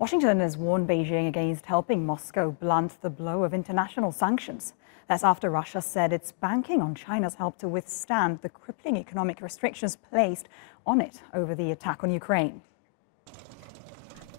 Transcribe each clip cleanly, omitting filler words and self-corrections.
Washington has warned Beijing against helping Moscow blunt the blow of international sanctions. That's after Russia said it's banking on China's help to withstand the crippling economic restrictions placed on it over the attack on Ukraine.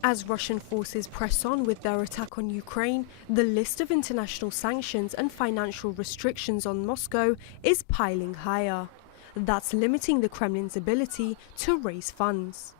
As Russian forces press on with their attack on Ukraine, the list of international sanctions and financial restrictions on Moscow is piling higher. That's limiting the Kremlin's ability to raise funds.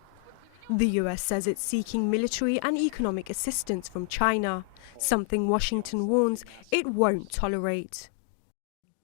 The US says it's seeking military and economic assistance from China, something Washington warns it won't tolerate.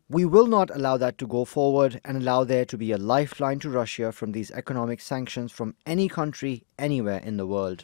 We will not allow that to go forward and allow there to be a lifeline to Russia from these economic sanctions from any country, anywhere in the world.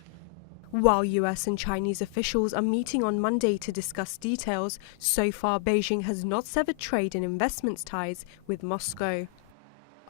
While US and Chinese officials are meeting on Monday to discuss details, so far Beijing has not severed trade and investments ties with Moscow.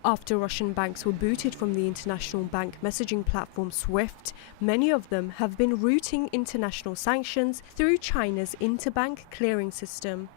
After Russian banks were booted from the international bank messaging platform SWIFT, many of them have been routing international sanctions through China's interbank clearing system.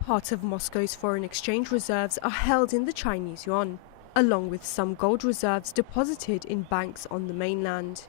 Part of Moscow's foreign exchange reserves are held in the Chinese yuan, along with some gold reserves deposited in banks on the mainland.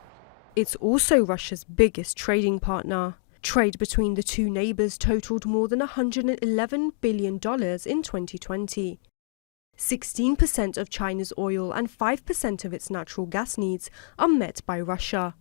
It's also Russia's biggest trading partner. Trade between the two neighbours totaled more than $111 billion in 2020. 16% of China's oil and 5% of its natural gas needs are met by Russia.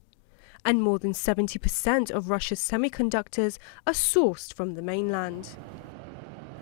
And more than 70% of Russia's semiconductors are sourced from the mainland.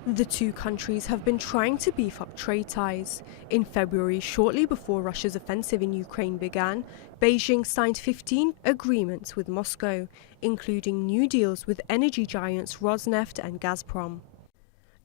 The two countries have been trying to beef up trade ties. In February, shortly before Russia's offensive in Ukraine began, Beijing signed 15 agreements with Moscow, including new deals with energy giants Rosneft and Gazprom.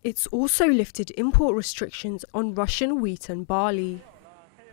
It's also lifted import restrictions on Russian wheat and barley.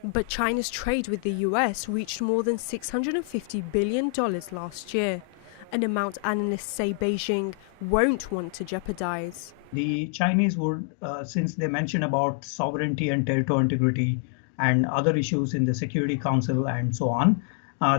But China's trade with the US reached more than $650 billion last year, an amount analysts say Beijing won't want to jeopardize. The Chinese would, since they mention about sovereignty and territorial integrity and other issues in the Security Council and so on,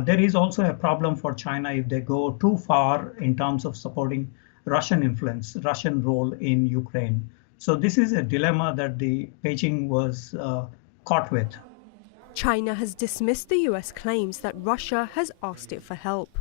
there is also a problem for China if they go too far in terms of supporting Russian influence, Russian role in Ukraine. So this is a dilemma that the Beijing was caught with. China has dismissed the US claims that Russia has asked it for help.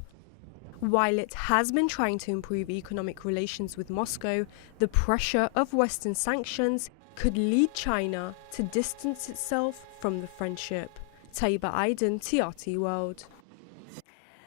While it has been trying to improve economic relations with Moscow, the pressure of Western sanctions could lead China to distance itself from the friendship. Tayyibe Aydin, TRT World.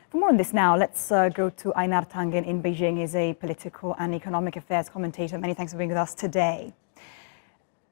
For more on this now, let's go to Einar Tangen in Beijing. He's a political and economic affairs commentator. Many thanks for being with us today.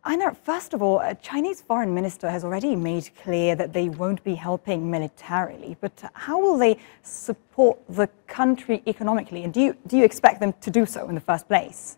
Einar, first of all, a Chinese foreign minister has already made clear that they won't be helping militarily. But how will they support the country economically? And do you expect them to do so in the first place?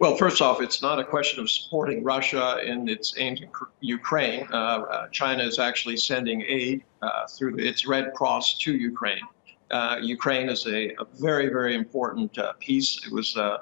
Well, first off, it's not a question of supporting Russia in its aims in Ukraine. China is actually sending aid through its Red Cross to Ukraine. Ukraine is a very, very important piece. It was a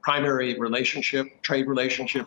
primary relationship, trade relationship.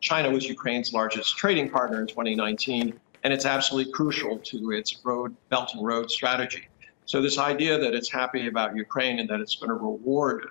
China was Ukraine's largest trading partner in 2019, and it's absolutely crucial to its Belt and Road strategy. So this idea that it's happy about Ukraine and that it's going to reward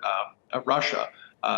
Russia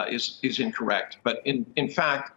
is incorrect. But in fact,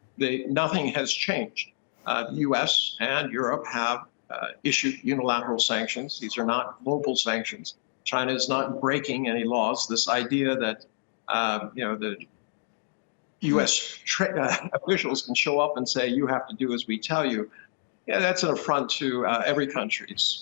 nothing has changed. The U.S. and Europe have issued unilateral sanctions. These are not global sanctions. China is not breaking any laws. This idea that the U.S. officials can show up and say, you have to do as we tell you, yeah, that's an affront to every country's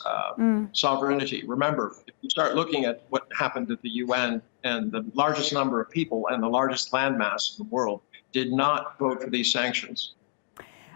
sovereignty. Remember, if you start looking at what happened at the UN, and the largest number of people and the largest landmass in the world did not vote for these sanctions.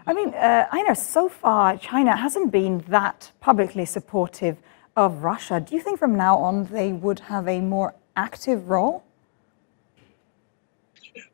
I mean, Einar, so far, China hasn't been that publicly supportive of Russia. Do you think from now on they would have a more active role?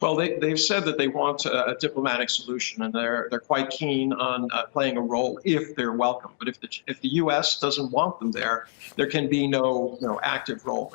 Well, they've said that they want a diplomatic solution, and they're quite keen on playing a role if they're welcome. But if the U.S. doesn't want them there can be no active role.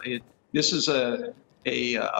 This is a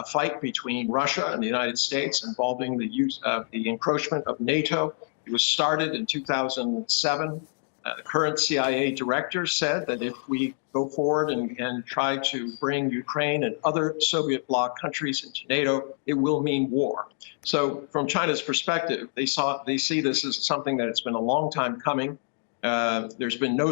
fight between Russia and the United States involving the encroachment of NATO. It was started in 2007. The current CIA director said that if we go forward and try to bring Ukraine and other Soviet bloc countries into NATO, it will mean war. So from China's perspective, they see this as something that it's been a long time coming. There's been no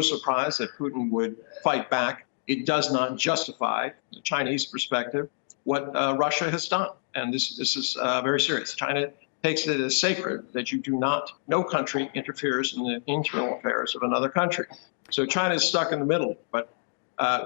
surprise that Putin would fight back. It does not justify the Chinese perspective what Russia has done. And this is very serious. China takes it as sacred that you do not, no country interferes in the internal affairs of another country. So China is stuck in the middle. But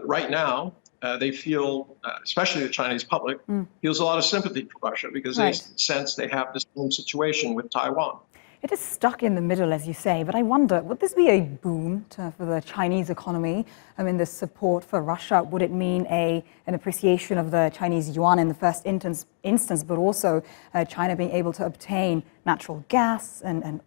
right now, they feel, especially the Chinese public, feels a lot of sympathy for Russia because they sense they have the same situation with Taiwan. It is stuck in the middle, as you say, but I wonder, would this be a boon for the Chinese economy? I mean, the support for Russia, would it mean an appreciation of the Chinese yuan in the first instance, but also China being able to obtain natural gas and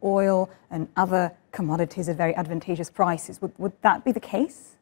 oil and other commodities at very advantageous prices? Would that be the case?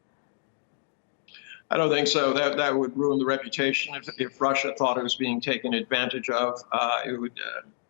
I don't think so. That would ruin the reputation. If Russia thought it was being taken advantage of, it would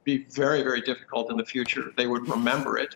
be very, very difficult in the future. They would remember it.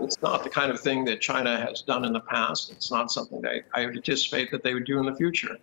It's not the kind of thing that China has done in the past. It's not something that I would anticipate that they would do in the future.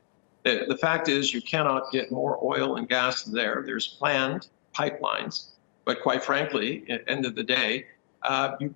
The fact is you cannot get more oil and gas there. There's planned pipelines, but quite frankly, at the end of the day,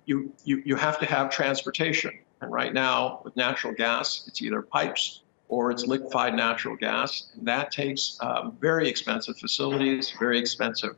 you have to have transportation. And right now, with natural gas, it's either pipes or it's liquefied natural gas. And that takes very expensive facilities, very expensive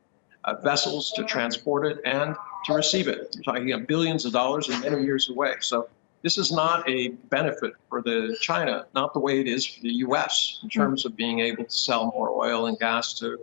vessels to transport it and to receive it. We're talking about billions of dollars and many years away. So this is not a benefit for China, not the way it is for the U.S. in terms of being able to sell more oil and gas to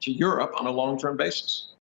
Europe on a long-term basis.